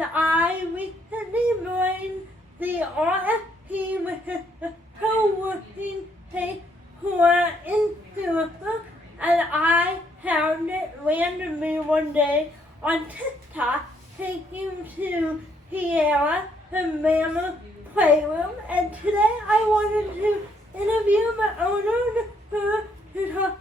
and I recently joined the RFP with the Coworking page for Instagram, and I found it randomly one day on TikTok, taking to Sierra, the Mama Playroom, and today I wanted to interview the owner to talk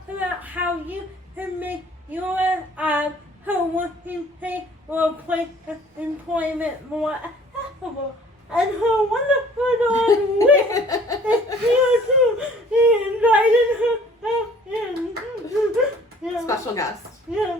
about how you can make your co-working space or place of employment more accessible. And her wonderful daughter Whit is here too. He invited herself in. Yeah. Special guest. Yeah,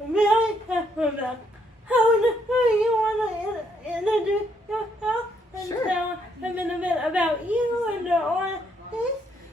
very special guest. How do you want to introduce yourself and Sure. tell a little bit about you and the RFC?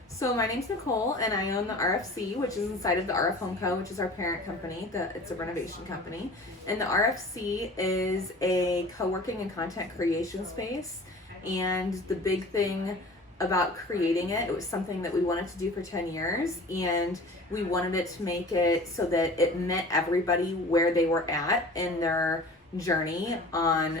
So my name's Nicole, and I own the RFC, which is inside of the RF Home Co., which is our parent company. It's a renovation company. And the RFC is a co-working and content creation space. And the big thing about creating it was something that we wanted to do for 10 years. And we wanted it to make it so that it met everybody where they were at in their journey on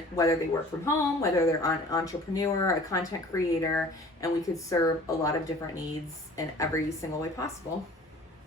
whether they work from home, whether they're an entrepreneur, a content creator, and we could serve a lot of different needs in every single way possible.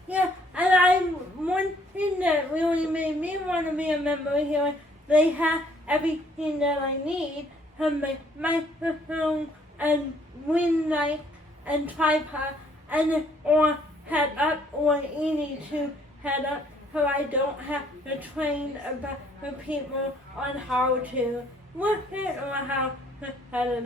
Yeah, and one thing that really made me want to be a member here, they have everything that I need from my microphone and ring light and tripod and or head up or easy to head up, so I don't have to train about the people on how to work it or how to set it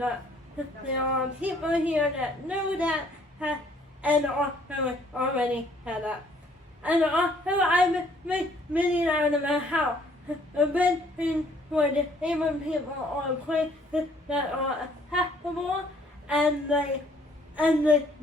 up. There are people here that know that and also already set up. And also I'm really out of my house. Inventing for disabled people or places that are accessible and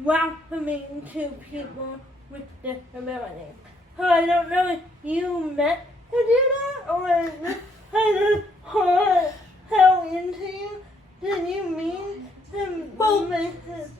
welcoming to people with disabilities. So I don't know if you meant to do that or is this kind of hard fell into you. Did you mean to make it?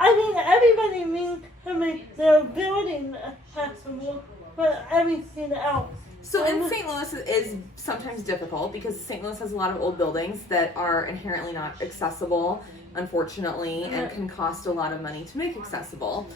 I think everybody means to make their building accessible, but everything else. So in St. Louis is sometimes difficult because St. Louis has a lot of old buildings that are inherently not accessible, unfortunately, and can cost a lot of money to make accessible.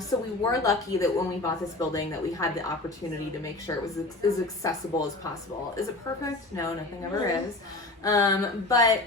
So we were lucky that when we bought this building that we had the opportunity to make sure it was as accessible as possible. Is it perfect? No, nothing ever is. But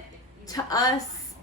to us,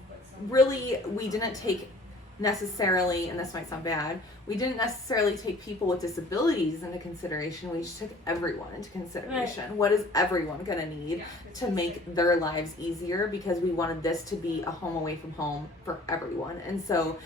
really, we didn't take necessarily, and this might sound bad, we didn't necessarily take people with disabilities into consideration. We just took everyone into consideration. Right. What is everyone going to need to make their lives easier? Because we wanted this to be a home away from home for everyone. And so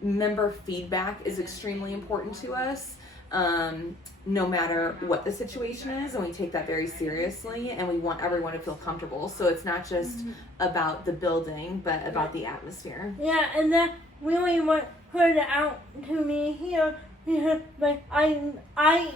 member feedback is extremely important to us, no matter what the situation is, and we take that very seriously, and we want everyone to feel comfortable. So it's not just about the building, but about the atmosphere. Yeah, and that really what put it out to me here, but I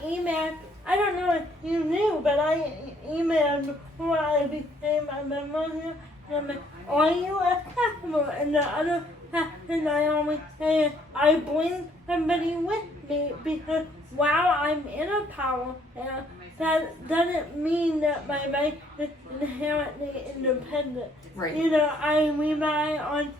emailed, I don't know if you knew, but I emailed before I became a member here, and I'm like, are you accessible? And the other person I always say, I bring somebody with me because while I'm in a power plant, that doesn't mean that my life is inherently independent. Right. I rely on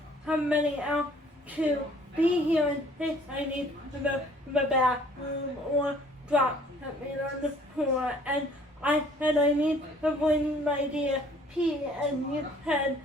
somebody else to be here in case I need to go to the bathroom or drop something on the floor. And I said I need to bring my DSP, and you said,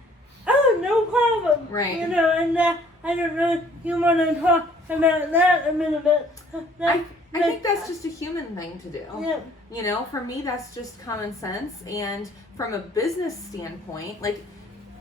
oh, no problem. Right. And I don't know if you want to talk about that a little bit. I think that's just a human thing to do. Yeah. For me, that's just common sense. And from a business standpoint,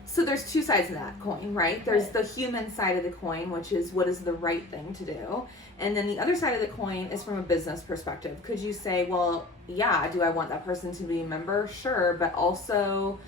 so there's two sides of that coin, right? There's the human side of the coin, which is what is the right thing to do. And then the other side of the coin is from a business perspective. Could you say, well, yeah, do I want that person to be a member? Sure, but also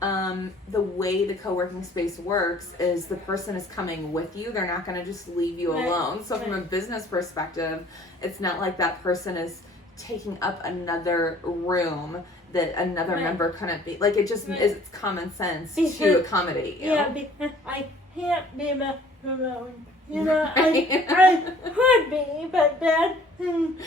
the way the co-working space works is the person is coming with you. They're not going to just leave you alone. So from a business perspective, it's not like that person is taking up another room that another member couldn't be. It just is, it's common sense to accommodate you. Yeah, because I can't be left alone. I could be, but bad things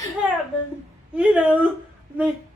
happen.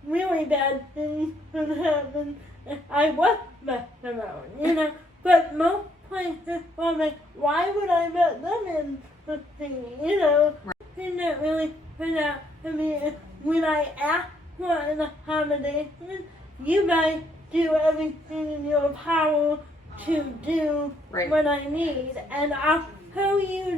really bad things could happen if I was left alone, you know. But most places are like, why would I let them in the thing, you know? And that really turned out to me when I asked for an accommodation, you guys do everything in your power to do what I need, and I'll tell you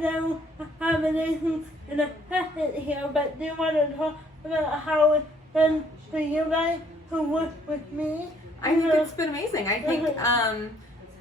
those accommodations in a second here, but do you want to talk about how it's been for you guys who work with me? I think it's been amazing. I think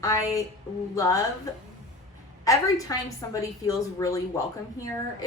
I love every time somebody feels really welcome here.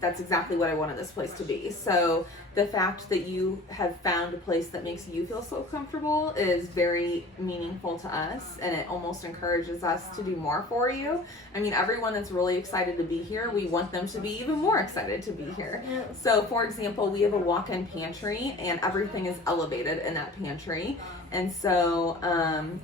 That's exactly what I wanted this place to be. So the fact that you have found a place that makes you feel so comfortable is very meaningful to us, and it almost encourages us to do more for you. I mean, everyone that's really excited to be here, we want them to be even more excited to be here. Yeah. So for example, we have a walk-in pantry, and everything is elevated in that pantry. And so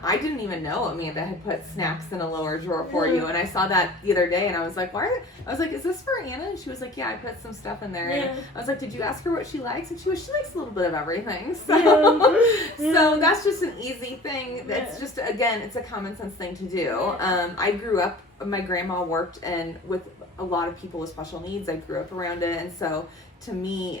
I didn't even know Amanda had put snacks in a lower drawer for you. And I saw that the other day, and I was like, why? I was like, is this for Anna? And she was like, yeah, I put some stuff in there. And I was like, did you ask her what she likes? And she likes a little bit of everything. So, so that's just an easy thing. That's just, again, it's a common sense thing to do. I grew up, my grandma worked with a lot of people with special needs. I grew up around it. And so to me,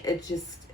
it just,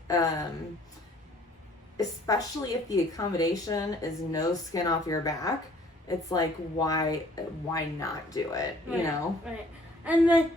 especially if the accommodation is no skin off your back, it's like, why not do it, you know? Right. And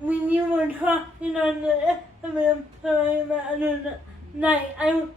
when you were talking on the other night, I was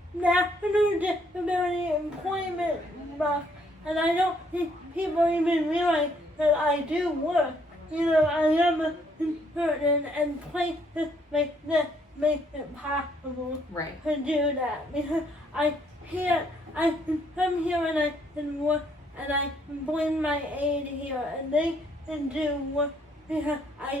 National Disability Employment Month, and I don't think people even realize that I do work. You know, I am a consultant, and places like this make it possible to do that, because I can come here and I can work, and I can bring my aide here, and they can do work because I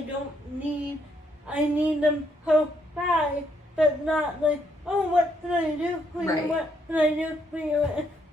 need them close by, but not like, oh, what can I do for you, what can I do for you?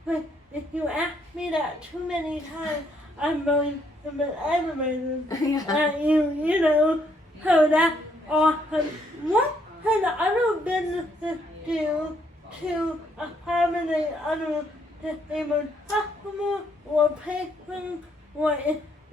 But if you ask me that too many times, I'm going to be aggravated at you, you know, so that's awesome. What can other businesses do to accommodate other disabled customers or patrons? Or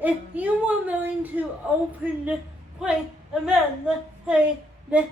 if you were willing to open this place again, let's say this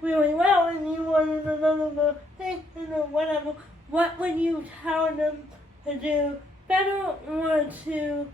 really well, and you wanted another location or whatever, what would you tell them to do better or to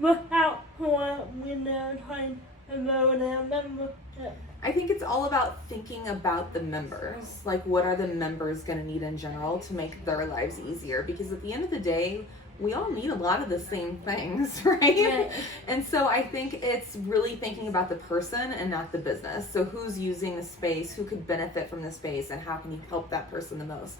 look out for when they're trying to grow their membership? I think it's all about thinking about the members. Like, what are the members going to need in general to make their lives easier? Because at the end of the day, we all need a lot of the same things, right? And so I think it's really thinking about the person and not the business. So who's using the space, who could benefit from the space, and how can you help that person the most?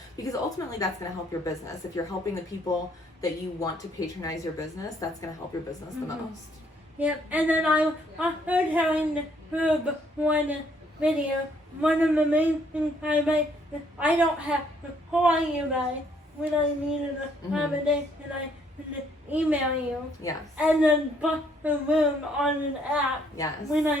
Because ultimately that's going to help your business. If you're helping the people that you want to patronize your business, that's going to help your business the most. Yep, and then I also telling her before the video, one of the main things I make is I don't have to call you guys when I need an accommodation. I can email you. Yes. And then book the room on an app. Yes. When I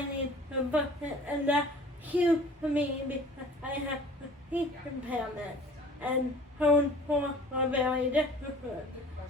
need to book it. And that's huge for me because I have a speech impairment. And phone calls are very difficult.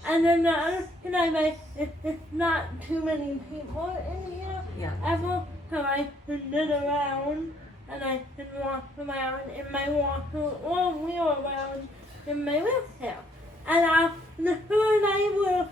And then the other thing I make is it's not too many people in here ever, so I can sit around and I can walk around in my walker or wheel around in my wheelchair. And I will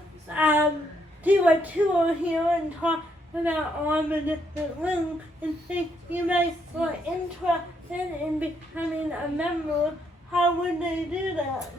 do a tour here and talk about all the different rooms and see if you guys are interested in becoming a member. How would they do that?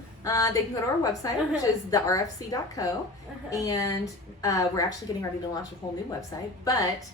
They can go to our website, which is therfc.co, and we're actually getting ready to launch a whole new website, but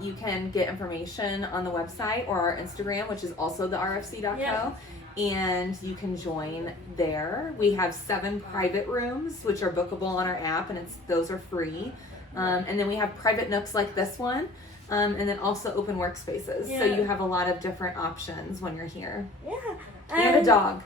you can get information on the website or our Instagram, which is also therfc.co, and you can join there. We have 7 private rooms, which are bookable on our app, and those are free, and then we have private nooks like this one, and then also open workspaces, so you have a lot of different options when you're here. Yeah. And a dog.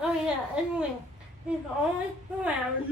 Oh yeah, anyway, he's always around.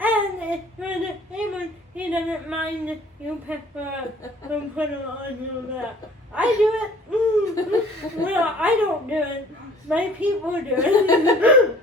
And if for the table, he doesn't mind if you pick her up and put her on your lap. I do it. Well, I don't do it. My people do it.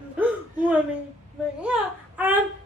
Women. But yeah,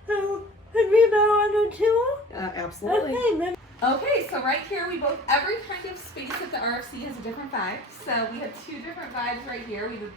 so could we go on a tour? Absolutely. Okay, Okay, so right here every kind of space at the RFC has a different vibe. So we have two different vibes right here. We have a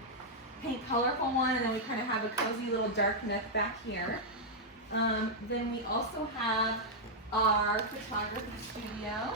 pink colorful one, and then we kind of have a cozy little dark nook back here. Then we also have our photography studio.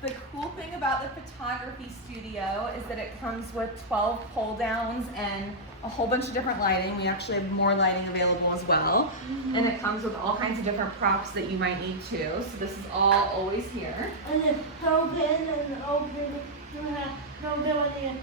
The cool thing about the photography studio is that it comes with 12 pull downs and a whole bunch of different lighting. We actually have more lighting available as well. And it comes with all kinds of different props that you might need too. So this is all always here. and it's open and open. You have mobility and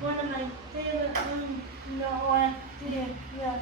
one of my favorite rooms in the OFC. Yeah.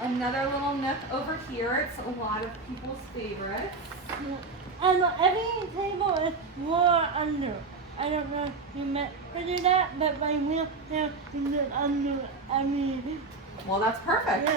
Another little nook over here. It's a lot of people's favorites. And every table is floor under. I don't know if you meant to do that, but my wheelchair is under every. Well, that's perfect.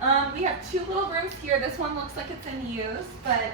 Yeah. We have two little rooms here. This one looks like it's in use, but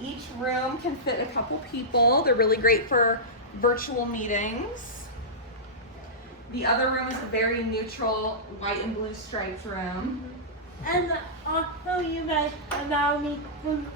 each room can fit a couple people. They're really great for virtual meetings. The other room is a very neutral white and blue striped room. And also, you guys allow me to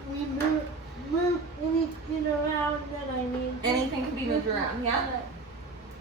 move anything around that I need. Anything can be moved around, yeah?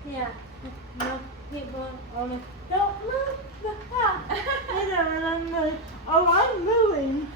Yeah. No people always don't move the house. And I'm like, oh, I'm moving.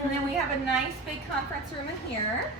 And then we have a nice big conference room in here.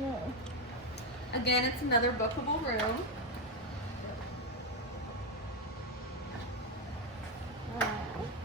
Yeah. Again, it's another bookable room.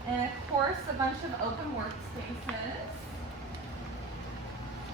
And of course, a bunch of open workspaces.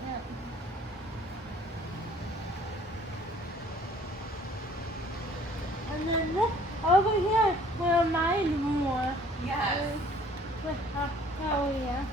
Yeah. And then look over here where mine more. Yes. Oh yeah.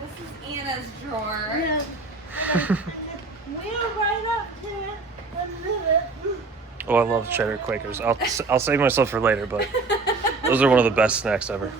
This is Anna's drawer. Yeah. We're right up to it. A minute. Oh, I love cheddar Quakers. I'll save myself for later, but those are one of the best snacks ever.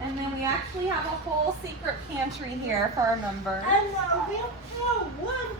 And then we actually have a whole secret pantry here for our members. And we'll throw wood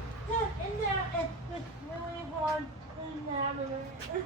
in there. It's really hard to navigate.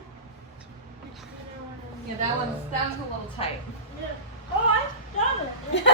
Yeah, that one's a little tight. Yeah. Oh, I've done it.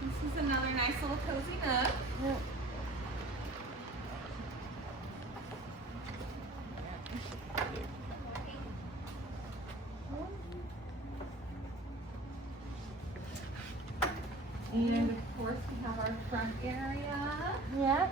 This is another nice little cozy nook. Yeah. And of course we have our front area. Yeah.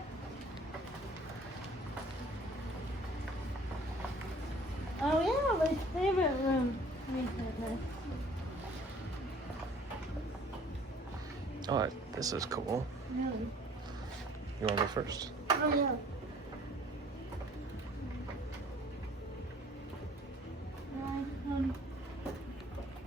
Oh yeah, my favorite room recently. Oh, this is cool. Really? You want to go first? Oh yeah.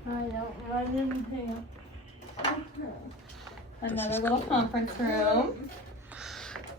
I don't run into you. Another is little cool. conference room.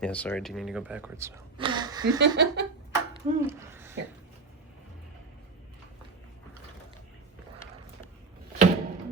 Yeah, sorry. Do you need to go backwards? Here.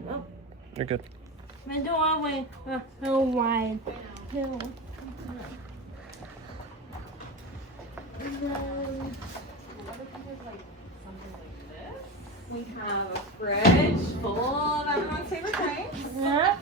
Oh, You're good. my doorway is so wide too. And then, We have a fridge full of everyone's favorite drinks. yeah.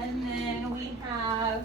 And then we have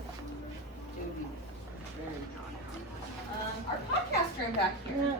our podcast room back here. Yeah.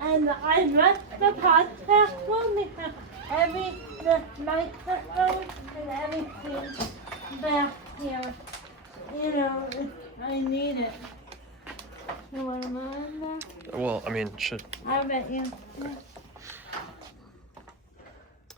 And I left the podcast room because the microphone and everything back here. You know, I need it. You want to mind that? Well, I mean, I bet you.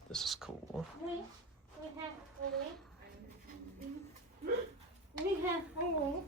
this is cool. We have a link. We have a link.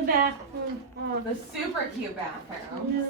the bathroom. Oh, the super cute bathroom. Yeah.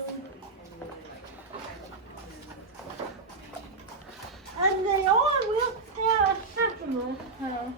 And they all wheelchair accessible, so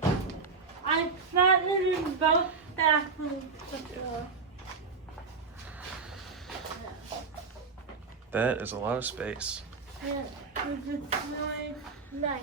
I've not lived in both bathrooms before. That is a lot of space. Yeah, which is really nice.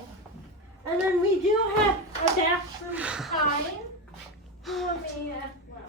And then we do have a bathroom sign for me as well.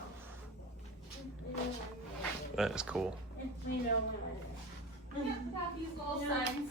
That is cool. If we know what it is. Yeah, we got these little Yeah. signs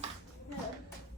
Yeah.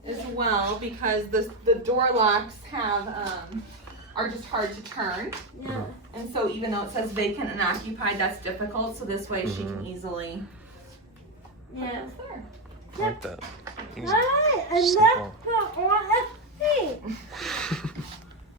as well because the door locks are just hard to turn. Yeah. And so even though it says vacant and occupied, that's difficult. So this way she can easily Yeah. it's there. I like that. Easy. Alright, and Simple. that's the all the things.